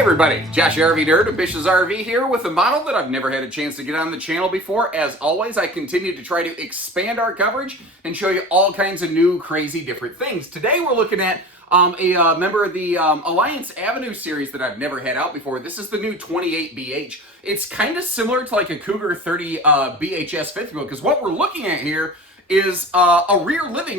everybody, Josh RV Nerd of Bish's RV here with a model that I've never had a chance to get on the channel before. As always, I continue to try to expand our coverage and show you all kinds of new, crazy, different things. Today we're looking at a member of the Alliance Avenue series that I've never had out before. This is the new 28BH. It's kind of similar to like a Cougar 30 BHS fifth wheel, because what we're looking at here is a rear living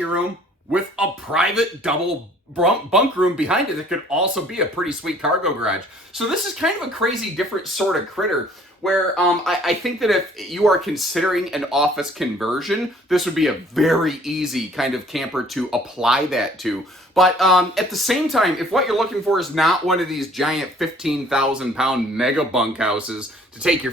room with a private double bunk room behind it that could also be a pretty sweet cargo garage. So this is kind of a crazy different sort of critter where I think that if you are considering an office conversion, this would be a very easy kind of camper to apply that to. But at the same time, if what you're looking for is not one of these giant 15,000 pound mega bunkhouses to take your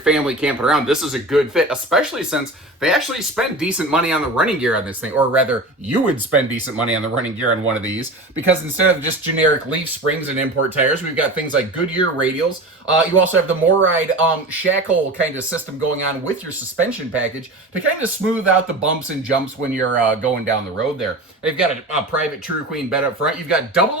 family camping around, this is a good fit, especially since they actually spend decent money on the running gear on this thing, or rather, you would spend decent money on the running gear on one of these, because instead of just generic leaf springs and import tires, we've got things like Goodyear radials. You also have the MORryde shackle kind of system going on with your suspension package to kind of smooth out the bumps and jumps when you're going down the road there. They've got a private True Queen bed up front. You've got double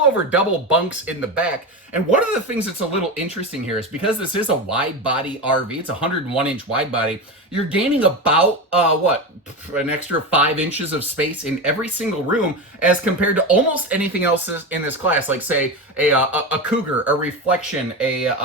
over double bunks in the back. And one of the things that's a little interesting here is because this is a wide body RV, it's a 101-inch wide body, you're gaining about, an extra 5 inches of space in every single room as compared to almost anything else in this class, like say a Cougar, a Reflection, you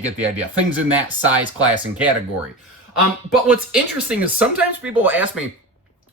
get the idea, things in that size, class, and category. But what's interesting is sometimes people will ask me,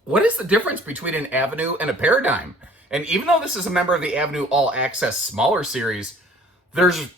what is the difference between an Avenue and a Paradigm? And even though this is a member of the Avenue All Access smaller series, there's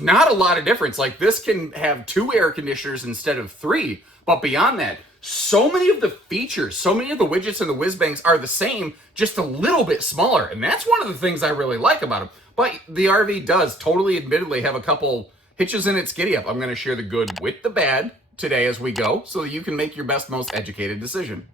not a lot of difference. Like, this can have 2 air conditioners instead of 3. But beyond that, so many of the features, so many of the widgets and the whiz bangs are the same, just a little bit smaller. And that's one of the things I really like about them. But the RV does totally admittedly have a couple hitches in its giddy up. I'm going to share the good with the bad today as we go so that you can make your best, most educated decision.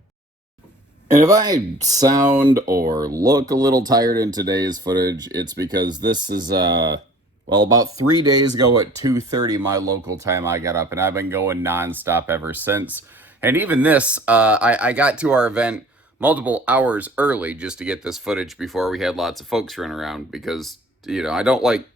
And if I sound or look a little tired in today's footage, it's because this is, about 3 days ago at 2:30 my local time, I got up, and I've been going nonstop ever since. And even this, I got to our event multiple hours early just to get this footage before we had lots of folks running around because, I don't like,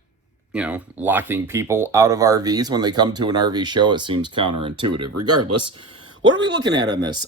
locking people out of RVs when they come to an RV show. It seems counterintuitive. Regardless, what are we looking at on this?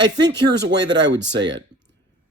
I think here's a way that I would say it.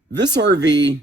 This RV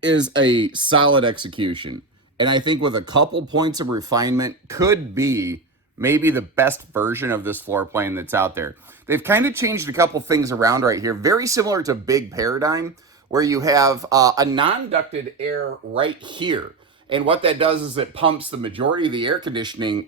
is a solid execution. And I think with a couple points of refinement could be maybe the best version of this floor plan that's out there. They've kind of changed a couple things around right here. Very similar to Big Paradigm, where you have a non-ducted air right here. And what that does is it pumps the majority of the air conditioning,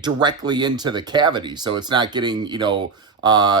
directly into the cavity. So it's not getting,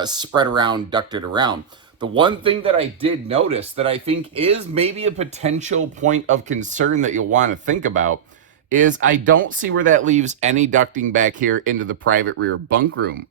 spread around, ducted around. The one thing that I did notice that I think is maybe a potential point of concern that you'll want to think about is I don't see where that leaves any ducting back here into the private rear bunk room.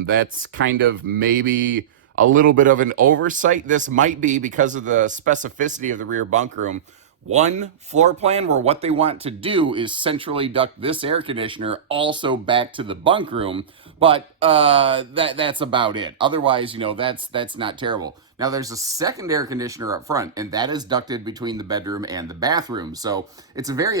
That's kind of maybe a little bit of an oversight. This might be because of the specificity of the rear bunk room. One floor plan where what they want to do is centrally duct this air conditioner also back to the bunk room, but that's about it. Otherwise, that's not terrible. Now, there's a second air conditioner up front, and that is ducted between the bedroom and the bathroom. So it's a very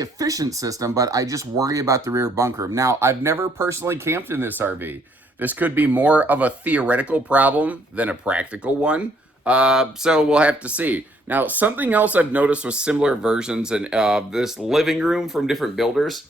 efficient system, but I just worry about the rear bunk room. Now, I've never personally camped in this RV. This could be more of a theoretical problem than a practical one. So we'll have to see. Now, something else I've noticed with similar versions in this living room from different builders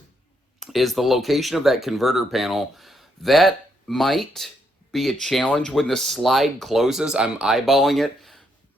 is the location of that converter panel. That might be a challenge when the slide closes. I'm eyeballing it.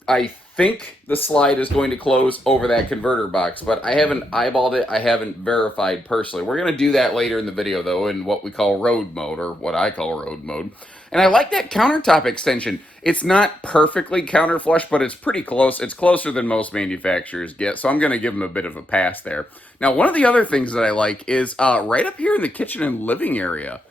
I think the slide is going to close over that converter box, but I haven't eyeballed it. I haven't verified personally. We're going to do that later in the video, though, in what we call road mode, or what I call road mode. And I like that countertop extension. It's not perfectly counter flush, but it's pretty close. It's closer than most manufacturers get, so I'm going to give them a bit of a pass there. Now, one of the other things that I like is right up here in the kitchen and living area,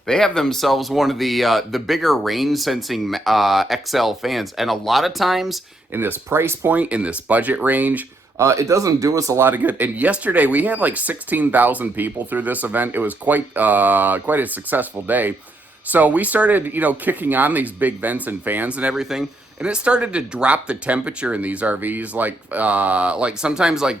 they have themselves one of the bigger rain sensing XL fans. And a lot of times in this price point, in this budget range, it doesn't do us a lot of good. And yesterday we had like 16,000 people through this event. It was quite a successful day. So we started, kicking on these big vents and fans and everything. and it started to drop the temperature in these RVs like sometimes like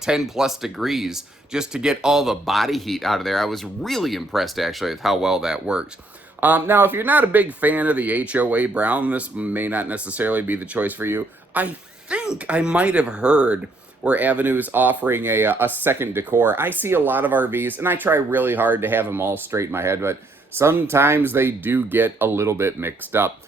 10 plus degrees just to get all the body heat out of there. I was really impressed actually with how well that worked. Now, if you're not a big fan of the HOA brown, this may not necessarily be the choice for you. I think I might have heard where Avenue's offering a second decor. I see a lot of RVs, and I try really hard to have them all straight in my head, but sometimes they do get a little bit mixed up.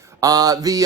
The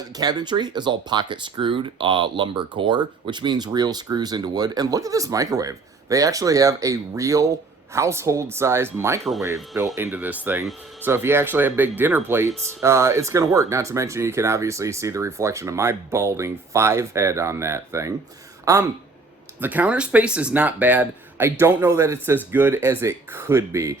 cabinetry is all pocket screwed lumber core, which means real screws into wood. And look at this microwave. They actually have a real household-sized microwave built into this thing. So if you actually have big dinner plates, it's going to work. Not to mention you can obviously see the reflection of my balding 5 head on that thing. The counter space is not bad. I don't know that it's as good as it could be.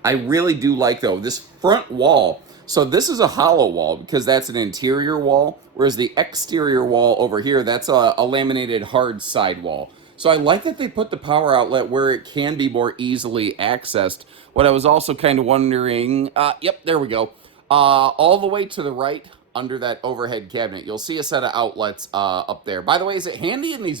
I really do like, though, this front wall. So this is a hollow wall because that's an interior wall, whereas the exterior wall over here, that's a laminated hard side wall. So I like that they put the power outlet where it can be more easily accessed. What I was also kind of wondering, yep, there we go. All the way to the right under that overhead cabinet, you'll see a set of outlets up there. By the way, is it handy in these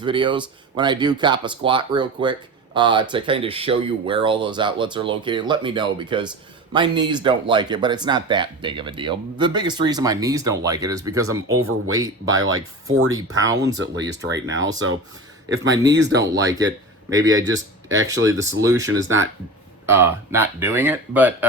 videos when I do cop a squat real quick to kind of show you where all those outlets are located? Let me know because my knees don't like it, but it's not that big of a deal. The biggest reason my knees don't like it is because I'm overweight by like 40 pounds at least right now. So if my knees don't like it, maybe I just actually the solution is not doing it, but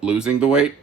losing the weight.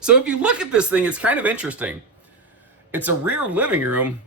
So if you look at this thing, it's kind of interesting. It's a rear living room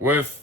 with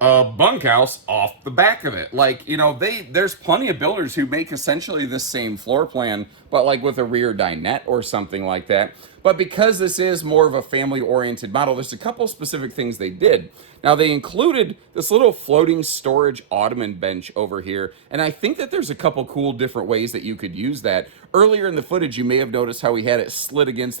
a bunkhouse off the back of it. Like, there's plenty of builders who make essentially the same floor plan, but like with a rear dinette or something like that. But because this is more of a family-oriented model, there's a couple specific things they did. Now, they included this little floating storage ottoman bench over here, and I think that there's a couple cool different ways that you could use that. Earlier in the footage, you may have noticed how he had it slid against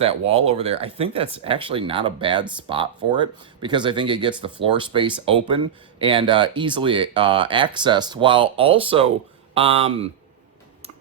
that wall over there. I think that's actually not a bad spot for it, because I think it gets the floor space open and easily accessed, while also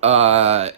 I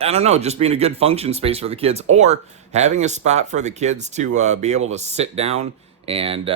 don't know, just being a good function space for the kids, or having a spot for the kids to be able to sit down and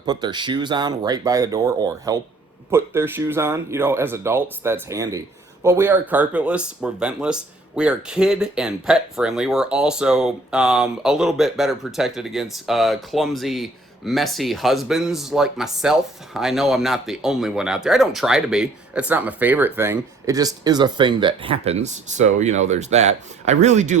put their shoes on right by the door, or help put their shoes on, as adults. That's handy. But we are carpetless, we're ventless, we are kid and pet friendly. We're also a little bit better protected against clumsy, messy husbands like myself. I know I'm not the only one out there. I don't try to be. It's not my favorite thing. It just is a thing that happens. So, there's that. I really do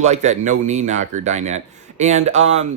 like that no knee knocker dinette. And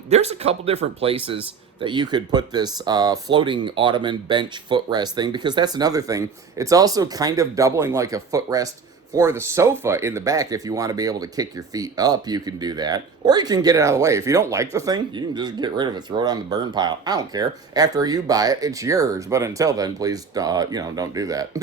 there's a couple different places that you could put this floating ottoman bench footrest thing, because that's another thing. It's also kind of doubling like a footrest for the sofa in the back. If you want to be able to kick your feet up, you can do that. Or you can get it out of the way. If you don't like the thing, you can just get rid of it, throw it on the burn pile. I don't care. After you buy it, it's yours. But until then, please, don't do that.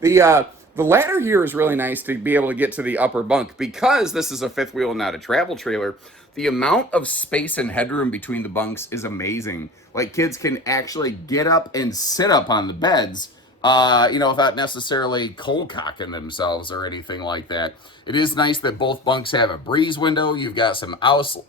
The ladder here is really nice to be able to get to the upper bunk, because this is a fifth wheel and not a travel trailer. The amount of space and headroom between the bunks is amazing. Like, kids can actually get up and sit up on the beds, without necessarily cold cocking themselves or anything like that. It is nice that both bunks have a breeze window. You've got some outlets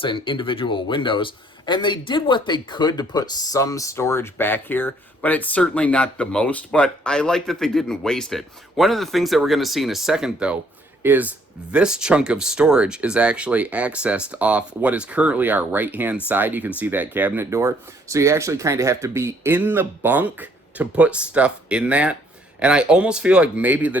and individual windows. And they did what they could to put some storage back here, but it's certainly not the most. But I like that they didn't waste it. One of the things that we're going to see in a second, though, is this chunk of storage is actually accessed off what is currently our right-hand side. You can see that cabinet door. So you actually kind of have to be in the bunk to put stuff in that. And I almost feel like maybe the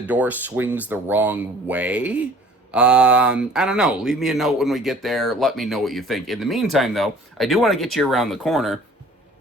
door swings the wrong way. I don't know. Leave me a note when we get there. Let me know what you think. In the meantime, though, I do want to get you around the corner,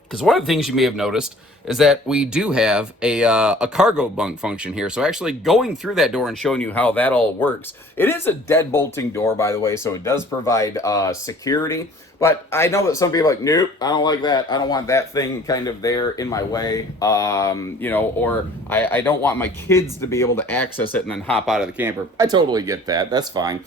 because one of the things you may have noticed is that we do have a cargo bunk function here. So actually going through that door and showing you how that all works. It is a dead bolting door, by the way, so it does provide security. But I know that some people are like, nope, I don't like that. I don't want that thing kind of there in my way. Or I don't want my kids to be able to access it and then hop out of the camper. I totally get that. That's fine.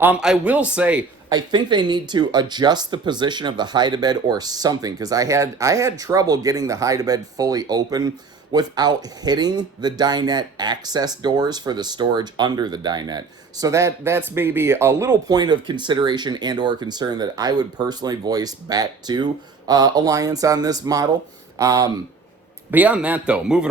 I will say, I think they need to adjust the position of the hide-to-bed or something, because I had trouble getting the hide-to-bed fully open without hitting the dinette access doors for the storage under the dinette. So that's maybe a little point of consideration and or concern that I would personally voice back to Alliance on this model. Beyond that, though, moving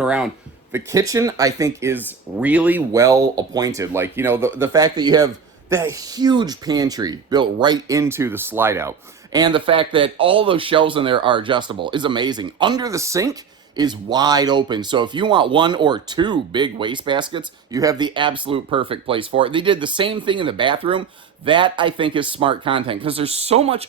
around, the kitchen, I think, is really well appointed. Like, the fact that you have that huge pantry built right into the slide out, and the fact that all those shelves in there are adjustable is amazing. Under the sink is wide open. So if you want one or two big waste baskets, you have the absolute perfect place for it. They did the same thing in the bathroom. That, I think, is smart content because there's so much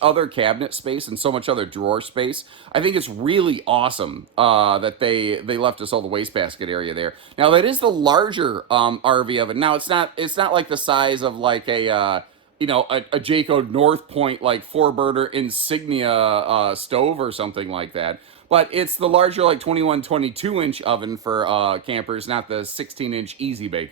other cabinet space and so much other drawer space. I think it's really awesome that they left us all the wastebasket area there. Now, that is the larger RV oven. Now, it's not like the size of like a Jayco North Point like 4-burner Insignia stove or something like that. But it's the larger, like 21, 22-inch oven for campers, not the 16-inch Easy Bake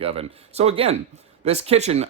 oven. So again, this kitchen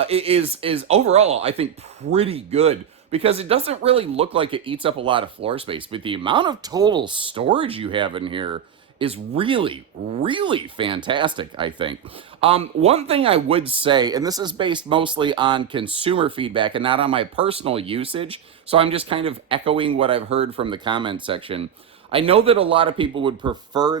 is overall, I think, pretty good because it doesn't really look like it eats up a lot of floor space. But the amount of total storage you have in here is really, really fantastic, I think. One thing I would say, and this is based mostly on consumer feedback and not on my personal usage, so I'm just kind of echoing what I've heard from the comment section. I know that a lot of people would prefer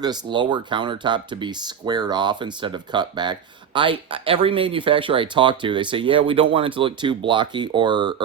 this lower countertop to be squared off instead of cut back. Every manufacturer I talk to, they say, yeah, we don't want it to look too blocky or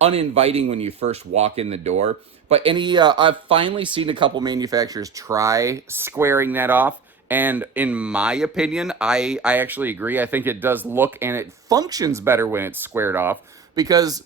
uninviting when you first walk in the door. But I've finally seen a couple manufacturers try squaring that off. And in my opinion, I actually agree. I think it does look and it functions better when it's squared off because,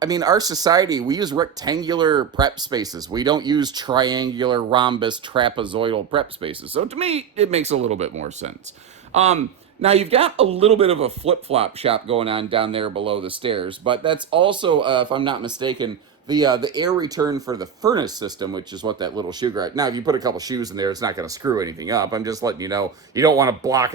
I mean, our society, we use rectangular prep spaces. We don't use triangular, rhombus, trapezoidal prep spaces. So to me, it makes a little bit more sense. Now, you've got a little bit of a flip-flop shop going on down there below the stairs, but that's also, if I'm not mistaken, the air return for the furnace system, which is what that little shoe garage. Now, if you put a couple shoes in there, it's not going to screw anything up. I'm just letting you know, you don't want to block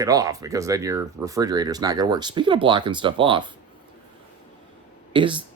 it off because then your refrigerator's not going to work. Speaking of blocking stuff off,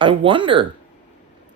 I wonder,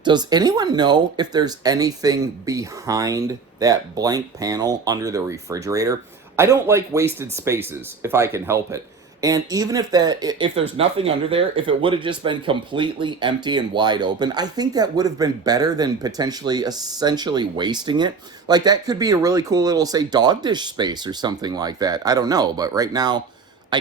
does anyone know if there's anything behind that blank panel under the refrigerator? I don't like wasted spaces if I can help it. And even if there's nothing under there, if it would have just been completely empty and wide open, I think that would have been better than potentially essentially wasting it. Like that could be a really cool little, say, dog dish space or something like that. I don't know, but right now I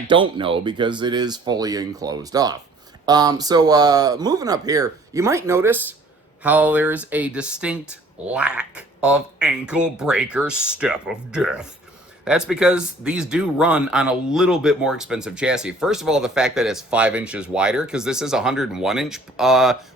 don't know because it is fully enclosed off. So moving up here, you might notice how there's a distinct lack of ankle breaker step of death. That's because these do run on a little bit more expensive chassis. First of all, the fact that it's 5 inches wider, because this is a 101-inch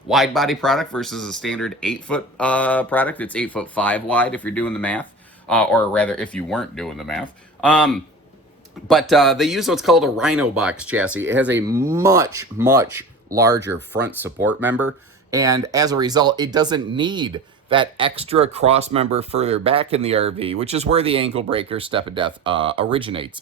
wide body product versus a standard 8-foot product. It's 8'5" wide if you're doing the math, or rather, if you weren't doing the math. But they use what's called a Rhino box chassis. It has a much, much larger front support member, and as a result, it doesn't need that extra cross member further back in the RV, which is where the ankle breaker step of death originates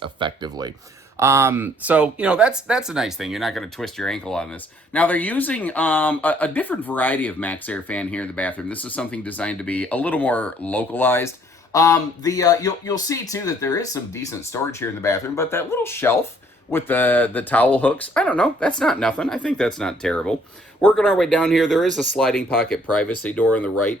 effectively. So, that's a nice thing. You're not going to twist your ankle on this. Now, they're using a different variety of Max Air fan here in the bathroom. This is something designed to be a little more localized. You'll see, too, that there is some decent storage here in the bathroom, but that little shelf with the towel hooks, I don't know, that's not nothing. I think that's not terrible. Working our way down here, there is a sliding pocket privacy door on the right,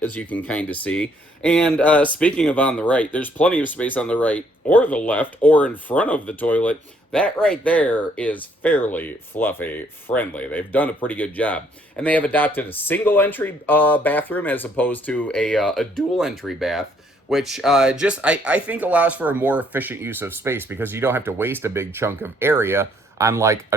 as you can kind of see. And speaking of on the right, there's plenty of space on the right or the left or in front of the toilet. That right there is fairly fluffy friendly. They've done a pretty good job. And they have adopted a single entry bathroom as opposed to a dual entry bath, which I think allows for a more efficient use of space because you don't have to waste a big chunk of area on like a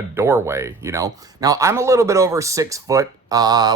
doorway, Now, I'm a little bit over 6 foot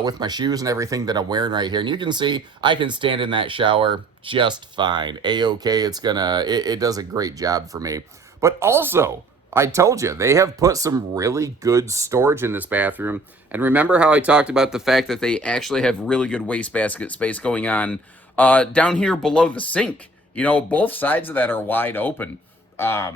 with my shoes and everything that I'm wearing right here. And you can see I can stand in that shower just fine. A-okay, it does a great job for me. But also, I told you, they have put some really good storage in this bathroom. And remember how I talked about the fact that they actually have really good wastebasket space going on down here below the sink. Both sides of that are wide open. I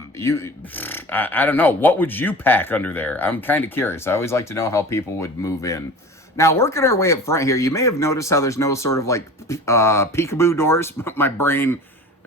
don't know. What would you pack under there? I'm kind of curious. I always like to know how people would move in. Now, working our way up front here, you may have noticed how there's no sort of like peekaboo doors. My brain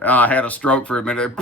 had a stroke for a minute.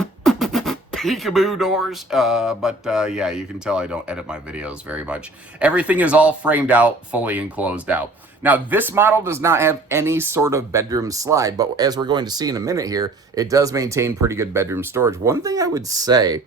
Peekaboo doors. Yeah, you can tell I don't edit my videos very much. Everything is all framed out, fully enclosed out. Now, this model does not have any sort of bedroom slide, but as we're going to see in a minute here, it does maintain pretty good bedroom storage. One thing I would say,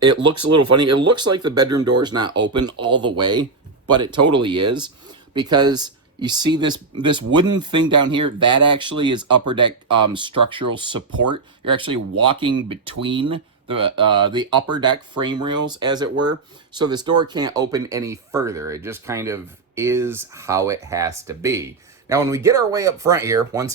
it looks a little funny. It looks like the bedroom door is not open all the way, but it totally is, because you see this wooden thing down here, that actually is upper deck structural support. You're actually walking between the upper deck frame rails, as it were. So this door can't open any further. It just kind of is how it has to be. Now, when we get our way up front here, once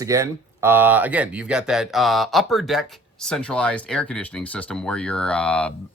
again, you've got that upper deck centralized air conditioning system where your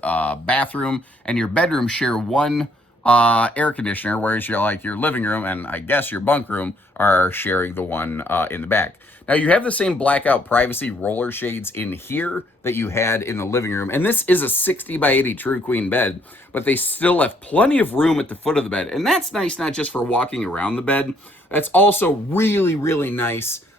bathroom and your bedroom share one air conditioner, whereas your living room and I guess your bunk room are sharing the one in the back. Now, you have the same blackout privacy roller shades in here that you had in the living room, and this is a 60 by 80 true queen bed, but they still have plenty of room at the foot of the bed, and that's nice not just for walking around the bed. That's also really, really nice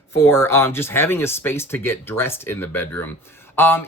for just having a space to get dressed in the bedroom.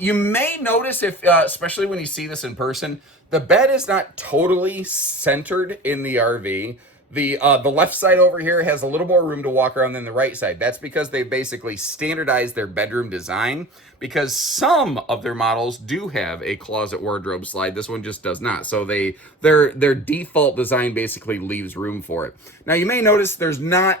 You may notice, if especially when you see this in person, the bed is not totally centered in the RV. The left side over here has a little more room to walk around than the right side. That's because they basically standardized their bedroom design, because some of their models do have a closet wardrobe slide. This one just does not. So their default design basically leaves room for it. Now, you may notice there's not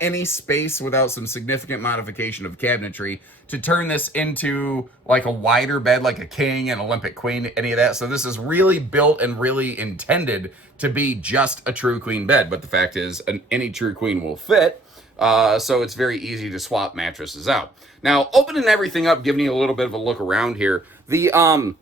any space without some significant modification of cabinetry to turn this into like a wider bed, like a king, an Olympic queen, any of that. So this is really built and really intended to be just a true queen bed. But the fact is, any true queen will fit. So it's very easy to swap mattresses out. Now, opening everything up, giving you a little bit of a look around here, the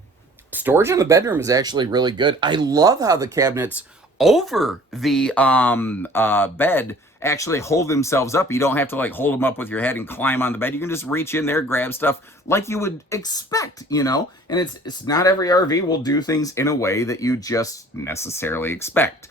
storage in the bedroom is actually really good. I love how the cabinets over the bed actually hold themselves up. You don't have to like hold them up with your head and climb on the bed. You can just reach in there, grab stuff like you would expect, you know? And it's not every RV will do things in a way that you just necessarily expect.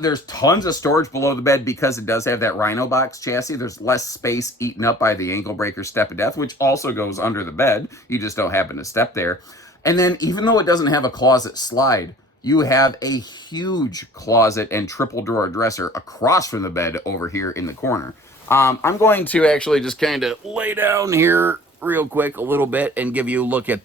There's tons of storage below the bed because it does have that Rhino box chassis. There's less space eaten up by the ankle breaker step of death, which also goes under the bed. You just don't happen to step there. And then even though it doesn't have a closet slide, you have a huge closet and triple drawer dresser across from the bed over here in the corner. I'm going to actually just kind of lay down here real quick a little bit and give you a look at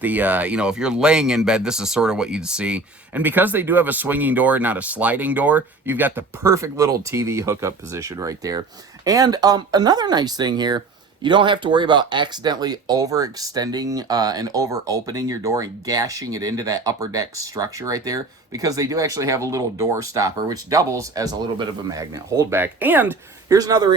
the, if you're laying in bed, this is sort of what you'd see. And because they do have a swinging door, not a sliding door, you've got the perfect little TV hookup position right there. And another nice thing here, you don't have to worry about accidentally overextending and over opening your door and gashing it into that upper deck structure right there, because they do actually have a little door stopper which doubles as a little bit of a magnet holdback. And here's another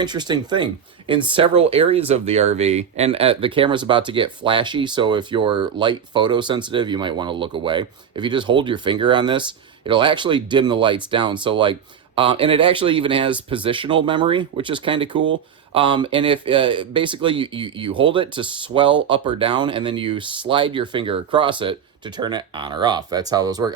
interesting thing. In several areas of the RV, and the camera's about to get flashy, so if you're light photosensitive, you might want to look away. If you just hold your finger on this, it'll actually dim the lights down. So and it actually even has positional memory, which is kind of cool. And if basically you hold it to swell up or down, and then you slide your finger across it to turn it on or off. That's how those work.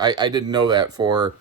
I didn't know that for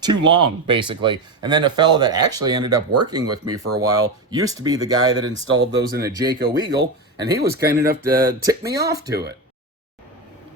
too long, basically. And then a fellow that actually ended up working with me for a while used to be the guy that installed those in a Jayco Eagle, and he was kind enough to tip me off to it.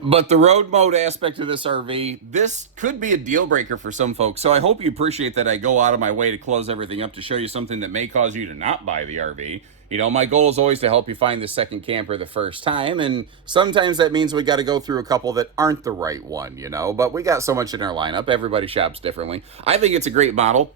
But the road mode aspect of this RV, this could be a deal breaker for some folks. So I hope you appreciate that I go out of my way to close everything up to show you something that may cause you to not buy the RV. You know, my goal is always to help you find the second camper the first time. And sometimes that means we got to go through a couple that aren't the right one, you know. But we got so much in our lineup. Everybody shops differently. I think it's a great model.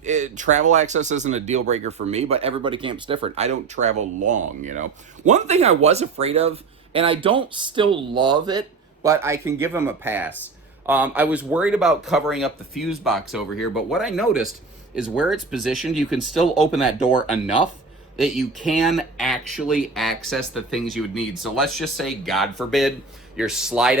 Travel access isn't a deal breaker for me, but everybody camps different. I don't travel long, you know. One thing I was afraid of, and I don't still love it, but I can give them a pass. I was worried about covering up the fuse box over here, but what I noticed is where it's positioned, you can still open that door enough that you can actually access the things you would need. So let's just say, God forbid, your slide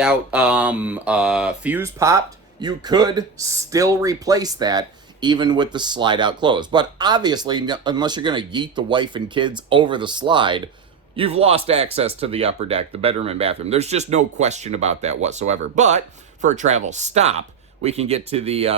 out fuse popped, you could still replace that even with the slide out closed. But obviously, unless you're gonna yeet the wife and kids over the slide, you've lost access to the upper deck, the bedroom and bathroom. There's just no question about that whatsoever. But for a travel stop, We can get to the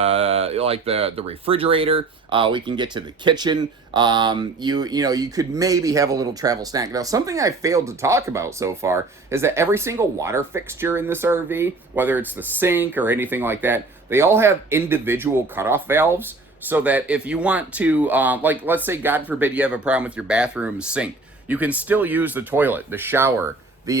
like the refrigerator. We can get to the kitchen. You could maybe have a little travel snack. Now, something I failed to talk about so far is that every single water fixture in this RV, whether it's the sink or anything like that, they all have individual cutoff valves, so that if you want to, like, let's say, God forbid, you have a problem with your bathroom sink, you can still use the toilet, the shower, the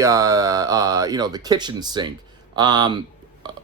the kitchen sink.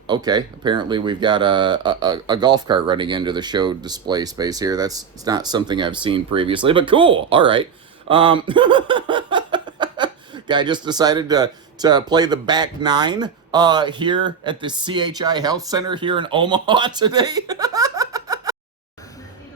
Okay, apparently we've got a golf cart running into the show display space here. It's not something I've seen previously, but cool. All right. Guy just decided to play the back nine here at the CHI Health Center here in Omaha today.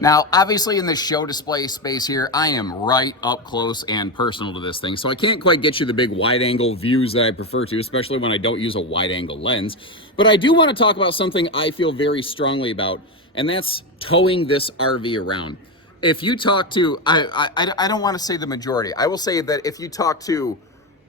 Now, obviously in the show display space here, I am right up close and personal to this thing, so I can't quite get you the big wide-angle views that I prefer to, especially when I don't use a wide-angle lens. But I do want to talk about something I feel very strongly about, and that's towing this RV around. If you talk to, I don't want to say the majority, I will say that if you talk to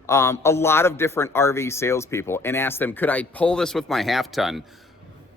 a lot of different RV salespeople and ask them, could I pull this with my half-ton?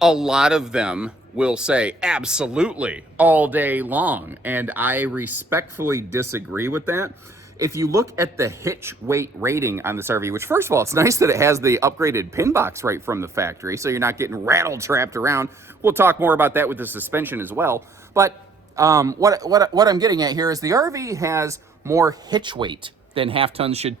A lot of them will say absolutely all day long, and I respectfully disagree with that. If you look at the hitch weight rating on this RV, which, first of all, it's nice that it has the upgraded pin box right from the factory, so you're not getting rattle trapped around. We'll talk more about that with the suspension as well. But what I'm getting at here is the RV has more hitch weight than half tons should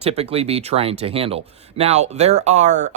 typically be trying to handle. Now, there are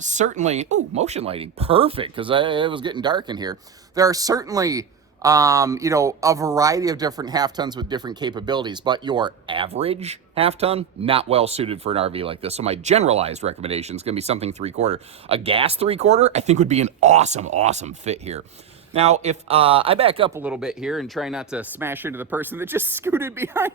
certainly, motion lighting, perfect, because it was getting dark in here. There are certainly, a variety of different half tons with different capabilities, but your average half ton, not well suited for an RV like this. So my generalized recommendation is going to be something 3/4. A gas 3/4, I think, would be an awesome fit here. Now, if I back up a little bit here and try not to smash into the person that just scooted behind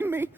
me,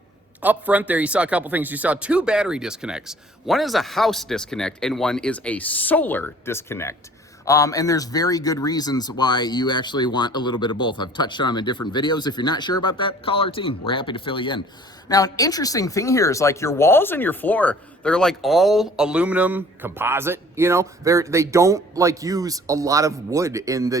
up front there, you saw a couple things. You saw 2 battery disconnects. One is a house disconnect, and one is a solar disconnect. And there's very good reasons why you actually want a little bit of both. I've touched on them in different videos. If you're not sure about that, call our team. We're happy to fill you in. Now, an interesting thing here is, like, your walls and your floor, they're like all aluminum composite, they don't like use a lot of wood in the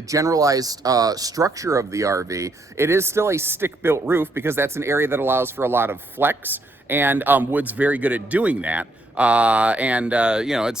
generalized structure of the RV. It is still a stick-built roof because that's an area that allows for a lot of flex, and wood's very good at doing that.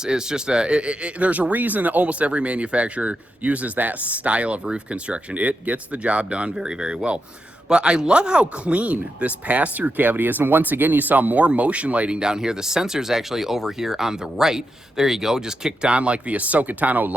It's just there's a reason that almost every manufacturer uses that style of roof construction. It gets the job done very, very well. But I love how clean this pass-through cavity is. And once again, you saw more motion lighting down here. The sensor's actually over here on the right. There you go, just kicked on like the Ahsoka Tano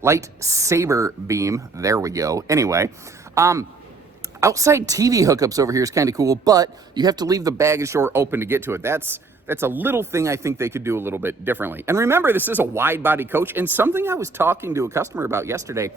lightsaber beam. There we go. Anyway, outside TV hookups over here is kind of cool, but you have to leave the baggage door open to get to it. That's a little thing I think they could do a little bit differently. And remember, this is a wide-body coach, and something I was talking to a customer about yesterday,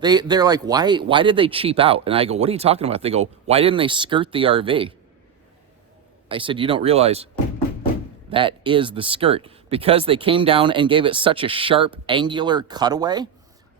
they're like, why did they cheap out? And I go, what are you talking about? They go, why didn't they skirt the RV? I said, you don't realize that is the skirt. Because they came down and gave it such a sharp, angular cutaway,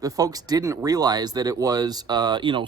the folks didn't realize that it was,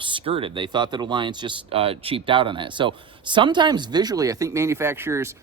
skirted. They thought that Alliance just cheaped out on that. So sometimes visually, I think manufacturers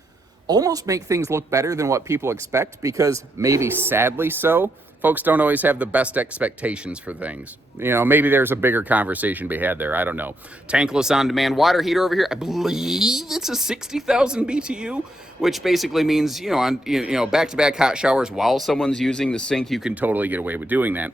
almost make things look better than what people expect, because maybe sadly so, folks don't always have the best expectations for things. Maybe there's a bigger conversation to be had there. I don't know. Tankless on-demand water heater over here. I believe it's a 60,000 BTU, which basically means, back-to-back hot showers while someone's using the sink, you can totally get away with doing that.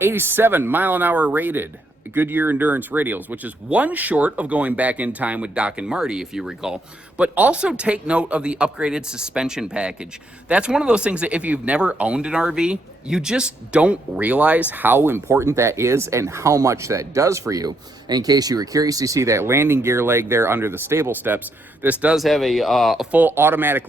87 mile an hour rated Goodyear Endurance radials, which is one short of going back in time with Doc and Marty, if you recall. But also take note of the upgraded suspension package. That's one of those things that if you've never owned an RV, you just don't realize how important that is and how much that does for you. And in case you were curious, you see that landing gear leg there under the stable steps. This does have a full automatic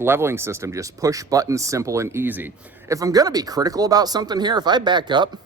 leveling system, just push buttons, simple and easy. If I'm going to be critical about something here, if I back up,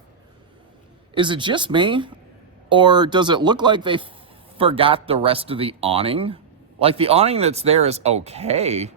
is it just me? Or does it look like they forgot the rest of the awning? Like, the awning that's there is okay,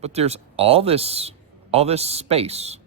but there's all this space.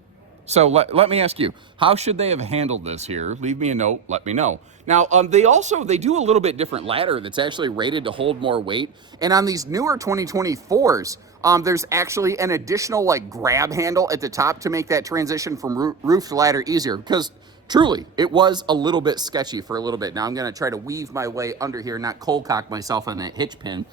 So let me ask you, how should they have handled this here? Leave me a note, let me know. Now, they do a little bit different ladder that's actually rated to hold more weight. And on these newer 2024s, There's actually an additional like grab handle at the top to make that transition from roof to ladder easier, because truly it was a little bit sketchy for a little bit. Now I'm going to try to weave my way under here, not cold cock myself on that hitch pin,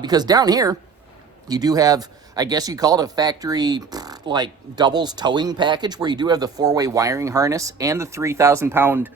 because down here you do have, I guess you call it a factory like doubles towing package, where you do have the 4-way wiring harness and the 3,000-pound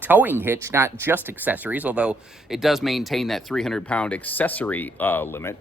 towing hitch, not just accessories, although it does maintain that 300-pound accessory limit.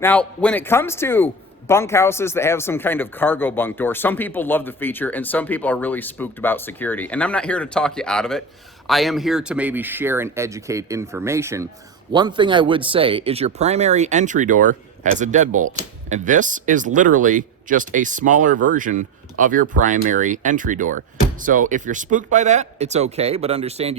Now, when it comes to bunkhouses that have some kind of cargo bunk door, some people love the feature and some people are really spooked about security. And I'm not here to talk you out of it. I am here to maybe share and educate information. One thing I would say is your primary entry door has a deadbolt. And this is literally just a smaller version of your primary entry door. So if you're spooked by that, it's okay, but understand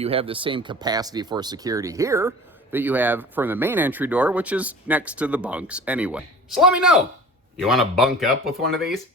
you have the same capacity for security here that you have from the main entry door, which is next to the bunks anyway. So let me know. You want to bunk up with one of these?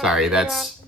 Sorry, that's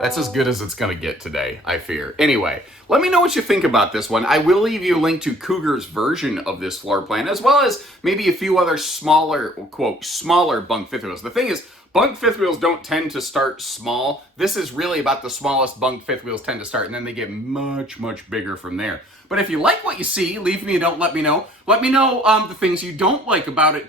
as good as it's going to get today, I fear. Anyway, let me know what you think about this one. I will leave you a link to Cougar's version of this floor plan, as well as maybe a few other smaller, quote, smaller bunk fifth wheels. The thing is, bunk fifth wheels don't tend to start small. This is really about the smallest bunk fifth wheels tend to start, and then they get much, much bigger from there. But if you like what you see, leave me a note, let me know. Let me know the things you don't like about it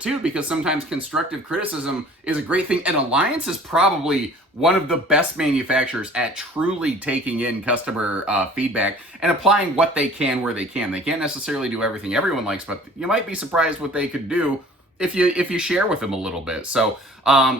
too, because sometimes constructive criticism is a great thing. And Alliance is probably one of the best manufacturers at truly taking in customer feedback and applying what they can where they can. They can't necessarily do everything everyone likes, but you might be surprised what they could do if you share with them a little bit. So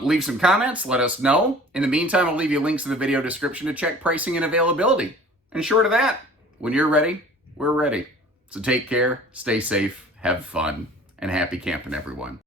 leave some comments, let us know. In the meantime, I'll leave you links in the video description to check pricing and availability. And short of that, when you're ready, we're ready. So take care, stay safe, have fun, and happy camping, everyone.